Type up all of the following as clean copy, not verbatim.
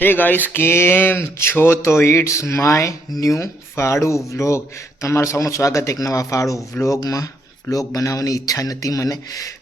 હે ગાઈસ કેમ છો? તો ઇટ્સ માય ન્યૂ ફાળું વ્લોગ. તમારું સૌનું સ્વાગત એક નવા ફાળું વ્લોગમાં. વ્લોગ બનાવવાની ઈચ્છા નથી મને,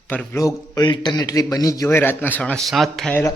પર વ્લોગ ઓલ્ટરનેટલી બની ગયો હોય. રાતના 7:30 થયેલા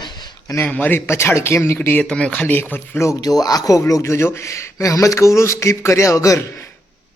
અને મારી પછાડ કેમ નીકળી એ તમે ખાલી એક વખત વ્લોગ જુઓ, આખો વ્લોગ જોજો. મેં સમજ કહું સ્કીપ કર્યા વગર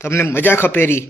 તમને મજા ખપેરી,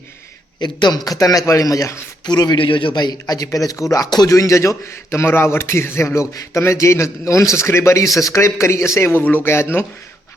એકદમ ખતરનાક વાળી મજા. પૂરો વિડીયો જોજો ભાઈ. આજે પહેલાં જ કહું આખો જોઈને જજો, તમારો આ વર્થી થશે વ્લોગ. તમે જે નોન સબસ્ક્રાઈબર એ સબસ્ક્રાઈબ કરી હશે એવો વ્લોગ આજનો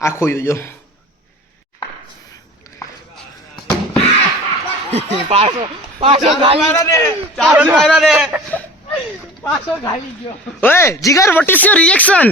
આખો જોજો. ઓય જીગર, વોટ ઇઝ યોર રિએક્શન?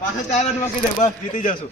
પાછો 4 રન મૂકી દે, બસ જીતી જશું.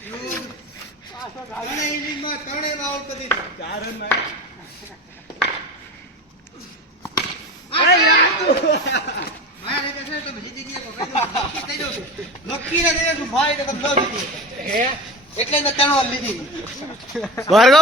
ભાર્ગવ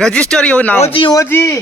રજિસ્ટર એવું ના ઓજી ઓજી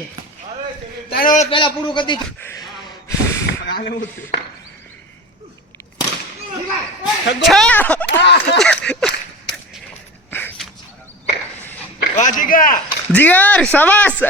3 વર્ષ પહેલા પૂરું કરી દીધું. જીગર શાબાશ.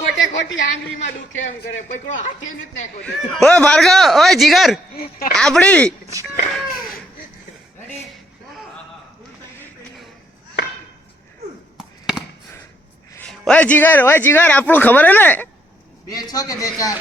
ખોટે ખોટી આંગળીમાં દુખે એમ કરે, પકડો હાથે નથી નાખ્યો. ઓય ભાર્ગવ, ઓય જીગર આપડી ઓય જીગર આપણું ખબર હે ને? 2-6 કે 2-4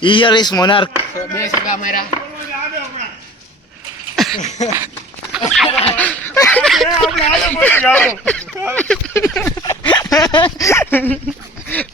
Here is monarch. બે સગા મારા.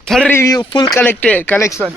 Third review full collection.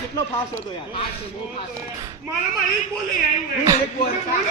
કેટલો ફાસ્ટ હતો યાર.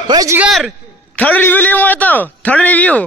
ઓય જીગર થર્ડ રિવ્યુ લેવો હોય તો થર્ડ રિવ્યુ.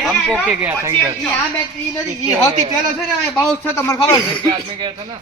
हमको के गया था इधर આ બેટરી નથી, ઈ હોતી પેલો છે ને એ બાઉન્સ છે તો મને ખબર છે. आदमी गया था ना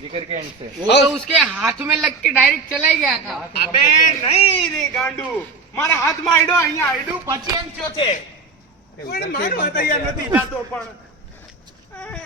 जिगर के एंड से, वो तो उसके हाथ में लग के डायरेक्ट चला ही गया था. અબે નહીં રે ગાંડુ, મારા હાથમાં આઈડો અહીંયા આઈડો પછી એમ થયો છે. કોઈને મારવા તૈયાર નથી થતો પણ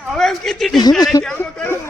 હવે એમ કીધી ટીમ કરે છે, હવે કરું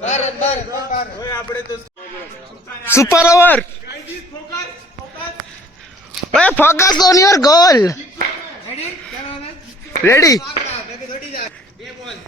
બાર હવે આપણે તો સુપર ઓવર. Focus focus. ઓય focus on your goal. Ready. બે બોલ.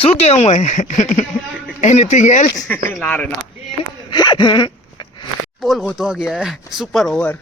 શું કેવું હોય? Anything else? ના રે ના. બોલ હોતો ગया है. Super over,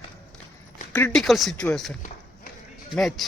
critical situation match.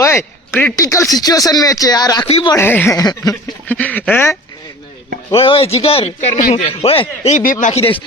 ओए क्रिटिकल सिचुएशन मैच है यार, રાખવી પડે હે? ઓય ઓય જીગર, ઓય એ બીપ નાખી દઈશ.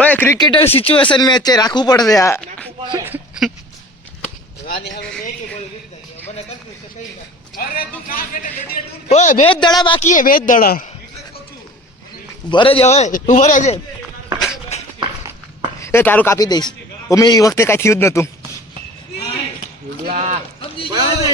ઓય ક્રિકેટર સિચ્યુએશન મેચ છે, રાખવું પડશે યાર. ઓય બે જ દડા બાકી હે, બે જ દડા. ઉભરે જ હવે, ઉભરે જ. એ તારું કાપી દઈશ. મેં એ વખતે કાંઈ થયું જ નતું.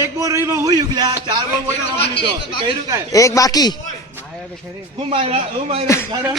એક બોલ રહીમાં હું યુગલ્યા 4 બોલ બોલે લીધો. કઈરું કાય એક બાકી. હું માર્યા ગાડા.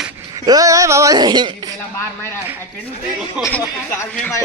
ઓય બાબા, પેલા બાર માર્યા આ કેનું તે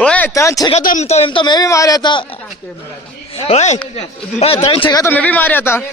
ઓય 3 છગ્ગા તો એમ તો મેં બી માર્યા હતા. ઓય 3 છગ્ગા તો મેં બી માર્યા હતા. બે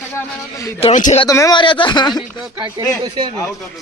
સગા મારો તો લીધા. 3 છગ્ગા તો મેં માર્યા હતા. તો કાકેરી તો છે ને. આઉટ હતો.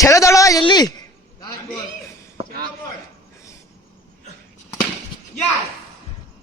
છેલ્લો દડો આવે જલ્દી. યસ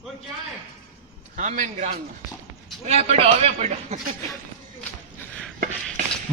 કોણ ક્યાં હે हाँ मेन ग्राउंड में पड़ो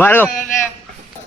ભાર્ગવ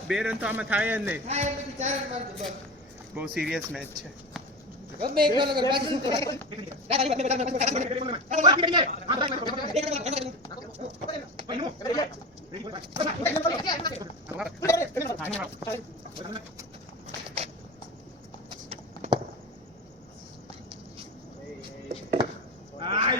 બે રન તો આમાં થાય જ નહીં બહુ સિરિયસ મેચ છે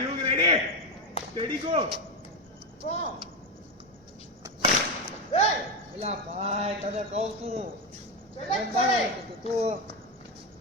you ready? Ready go.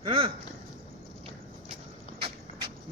હા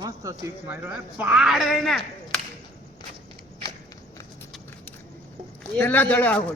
મસ્ત સિક્સ માર્યો હે પાડ એને પેલા દડે આવો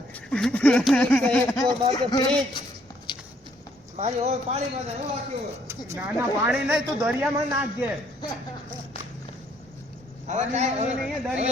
ના ના પાણી નહીં તું દરિયામાં નાખજે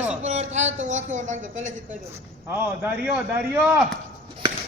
દરિયો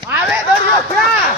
આવે દરિયો ક્યાં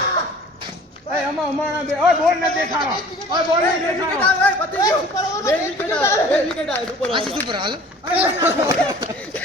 ઓય અમાણા બે ઓય બોલ ન દેખાણો ઓય બોલ ન દેખાણો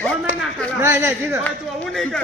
ઓય મે ના ખાલા નહીં જીગર ઓય તું આવું નહીં કર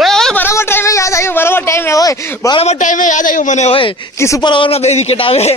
ઓય ઓય બરાબર ટાઈમે યાદ આવ્યું બરાબર ટાઈમે યાદ આવ્યું મને ઓય કે સુપર ઓવરમાં 2 વિકેટ આવે.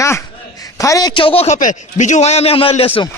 ના ખાલી એક ચોકો ખપે બીજું હોય અમે હમણાં લેશું.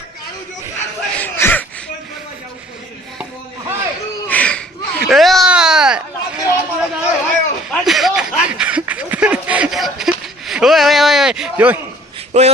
ઓય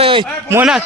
મોના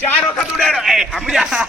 4 વખત ઉડાડો એ સમજ્યા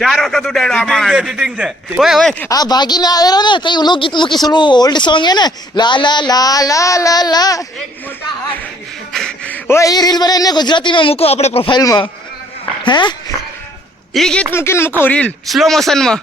4 વખત ઉડાડો આમાં ચીટિંગ છે ઓય આ ભાગીને આવેલો ને તો ઓલું ગીત મૂકીશ ઓલું ઓલ્ડ સોંગ હે ને લા લા લા લા લા લા ઓય એ રીલ બનાવીને ગુજરાતીમાં મૂકો આપણે પ્રોફાઇલમાં હે એ ગીત મૂકીને મૂકો રીલ સ્લો મોશનમાં.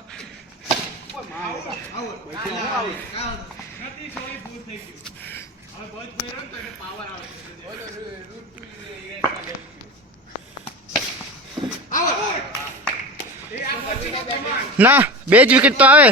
ના 2 જ વિકેટ તો આવે.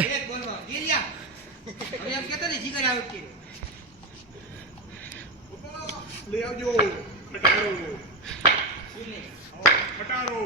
લઈ આવજો પટારો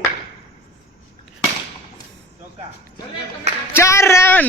4 રન.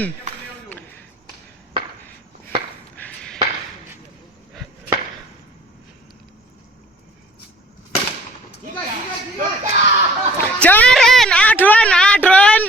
ચાર રન 8 રન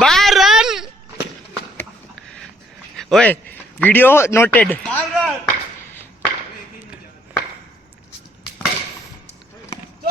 12 રન. ઓય વિડિયો નોટેડ.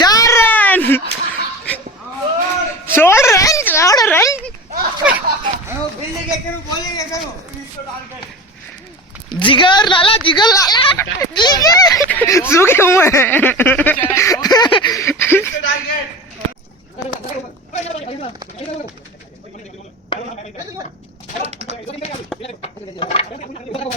4 રન 16 રન જીગર લાલા શું કેવું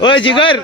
ઓય જીગર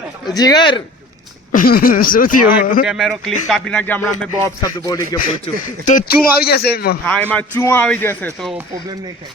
શું થયું કેમેરો ક્લિક કાપી નાખ્યો હમણાં મેં બોબ શબ્દ બોલી ગયો પૂછું તો ચૂમ આવી જશે એમાં. હા એમાં ચૂ આવી જશે તો પ્રોબ્લેમ નહીં થાય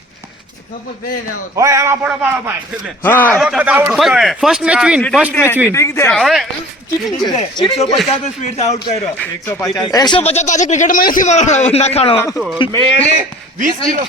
ઓય એમાં પડો પાડો ભાઈ હા first match win 150 speed out કર્યો 150 150 તો આજે ક્રિકેટમાં નથી મારવાનો નાખાણો. મેં 20 કિલો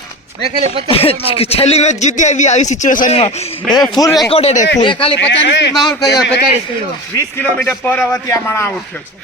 છેલ્લી મેચ જીતી આવી સિચ્યુએશનમાં એ ફૂલ રેકોર્ડેડ હે ફૂલ. खाली 50 स्पीड में आउट કર્યો 50 स्पीड 20 કિલોમીટર પર અવરથી આ માણા આઉટ થયો છે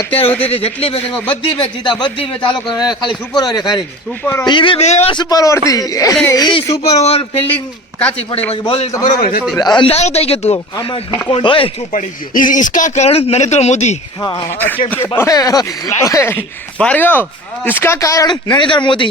અત્યાર સુધી જેટલી મેચ બધી મેચ જીતા બધી મેચ ચાલો ખાલી સુપર ઓવર હારી ગઈ સુપર ઈ બી 2 વાર સુપર ઓવર થી એટલે ઈ સુપર ઓવર ફિલ્ડિંગ કાચી પડી બાકી બોલિંગ તો બરોબર જ હતી. અંધારો થઈ ગયો તું. આમાં કોણ ઓય શું પડી ગયો इसका कारण नरेंद्र मोदी. હા કેમ કે भार्गव इसका कारण नरेंद्र मोदी.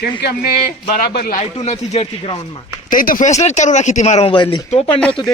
કેમ કે અમને બરાબર લાઇટું નથી જડતી ગ્રાઉન્ડમાં. તો એ તો ફેસલેટ ચાલુ રાખી હતી મારા મોબાઈલની. તો પણ નહોતું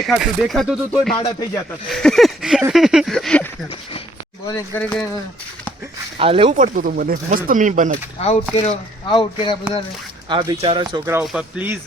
દેખાતું તો તોય બાડા થઈ જતા. बॉलिंग करके આ લેવું પડતું હતું મને, મસ્ત મીમ બનત. आउट करा बधाने આ બિચારા છોકરા ઉપર પ્લીઝ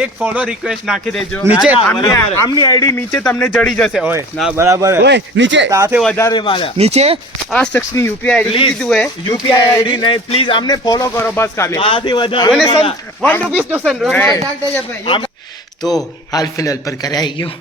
એક ફોલો રિક્વેસ્ટ નાખી દેજો. નીચે. આમની આઈડી નીચે તમને જડી જશે. ઓય ના બરાબર ઓય નીચે સાથે વધારે માર્યા. નીચે આ શખ્સની યુપીઆઈ આઈડી દીધું હે. યુપીઆઈ આઈડી નહીં, પ્લીઝ અમને ફોલો કરો બસ ખાલી. સાથે વધારે ડોનેશન 1 રૂપીસ ડોનેશન. તો હાલ ફિલહાલ પર ઘરે આવી ગયો.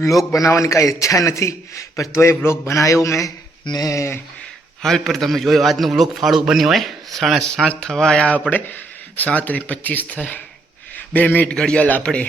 વ્લોગ બનાવવાની કાંઈ ઈચ્છા નથી, પણ તોય વ્લોગ બનાવ્યો મેં. ને હાલ પર તમે જોયો આજનો વ્લોગ ફાળો બન્યો હોય. 7:30 થવા આવ્યા આપણે. 7:25 થાય. 2 મિનિટ ઘડિયાળ આપણે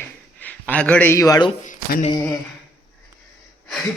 આગળ એ વાળું. અને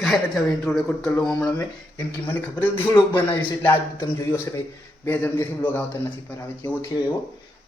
કાંઈ નથી, હવે ઇન્ટ્રો રેકોર્ડ કરી લઉં હમણાં મેં, કેમ કે મને ખબર હતી વ્લોગ બનાવીશ. એટલે આજ તમે જોયો હશે ભાઈ 2 જન્મથી વ્લોગ આવતા નથી, પર હવે કેવો થયો એવો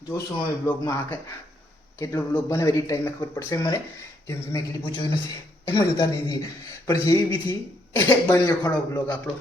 જોશું હવે વ્લોગમાં. આ કેટલો વ્લોગ બને એડિટ ટાઈમમાં ખબર પડશે મને, કેમ કે મેં ક્લિપો જોઈ નથી, એમ જ ઉતારી દીધી. પણ જેવી બી થી બન્યો ખરો વ્લોગ આપણો.